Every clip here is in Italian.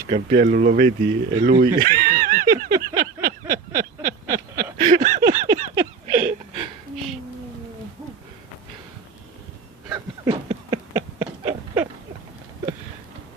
Scarpiello, lo vedi? È lui.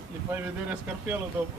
Gli fai vedere a Scarpiello dopo.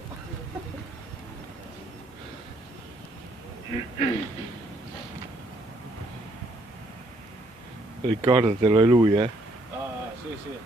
Ricordatelo, è lui, eh? Ah, sì, sì.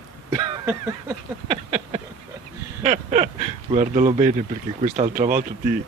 Guardalo bene perché quest'altra volta ti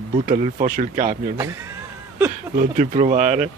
butta nel fosso il camion, eh? Non ti provare.